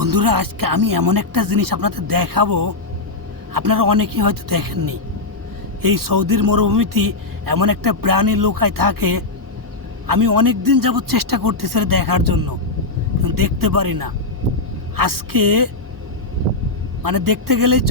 বন্ধুরা, আজকে আমি এমন একটা জিনিস আপনাদের দেখাবো, আপনারা অনেকেই হয়তো দেখেননি। এই সৌদির মরুভূমিতে এমন একটা প্রাণী লুকায় থাকে। আমি অনেক দিন যাবৎ চেষ্টা করতেছি দেখার জন্য, কিন্তু দেখতে পারি না। আজকে দেখতে গেলেই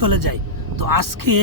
চলে যায়। তো আজকে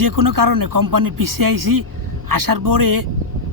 যে কোনো কারণে কোম্পানি পিছিয়ে আইছি, আসার পরে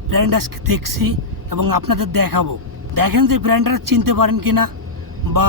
প্রাণীটা আজকে দেখছি এবং আপনাদের দেখাবো। দেখেন যে প্রাণীটা চিনতে পারেন কি না, বা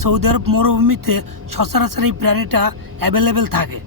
সৌদি আরব মরুভূমিতে সচরাচর এই প্রাণীটা অ্যাভেলেবেল থাকে।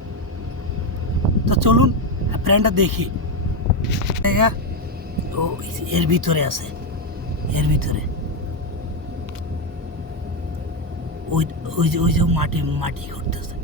তো চলুন প্রাণীটা দেখি। ও এর ভিতরে আছে, এর ভিতরে ওই যে মাটি করতেছে,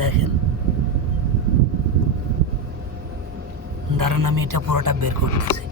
দেখেন। দাঁড়ান, আমি এটা পুরোটা বের করতেছি।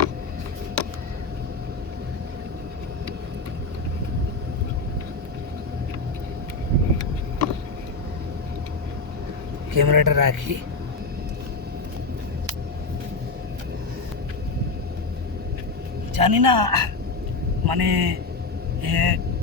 ক্যামেরাটা রাখি। জানি না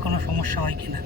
কোনো সমস্যা হয় কিনা।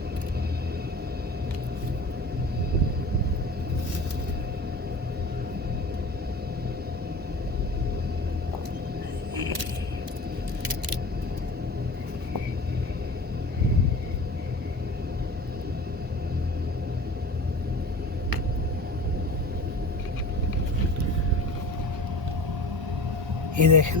এই দেখেন,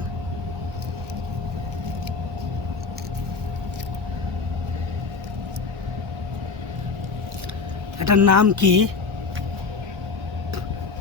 এটার নাম কি?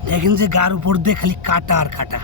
দেখেন যে গার উপর দিয়ে খালি কাটা আর কাটা।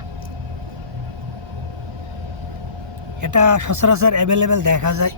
এটা সচরাচর অ্যাভেলেবেল দেখা যায়।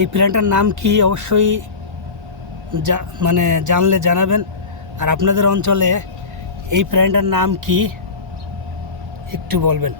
এই প্ল্যানটার নাম কি অবশ্যই জানলে জানাবেন। আর আপনাদের অঞ্চলে এই প্রাণীটার নাম কি একটু বলবেন।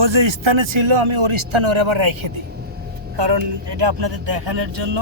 ও যে স্থানে ছিল, আমি ওর স্থানে ওর আবার রেখে দিই, কারণ এটা আপনাদের দেখানোর জন্য।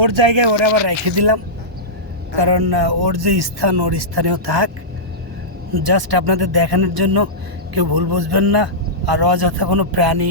ওর জায়গায় ওরা আবার রেখে দিলাম, কারণ ওর যে স্থান, ওর স্থানেও থাক। জাস্ট আপনাদের দেখানোর জন্য, কেউ ভুল বুঝবেন না। আর অযথা কোনো প্রাণী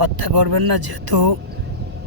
হত্যা করবেন না, যেহেতু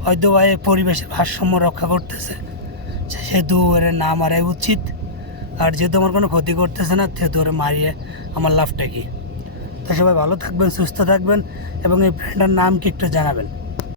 হয়তো পরিবেশের ভারসাম্য রক্ষা করতেছে, সেহেতু ওর না মারাই উচিত। আর যেহেতু আমার কোনো ক্ষতি করতেছে না, সেহেতু ওরা মারিয়ে আমার লাভটা কি। তো সবাই ভালো থাকবেন, সুস্থ থাকবেন, এবং এই প্রাণীটার নাম কি একটু জানাবেন।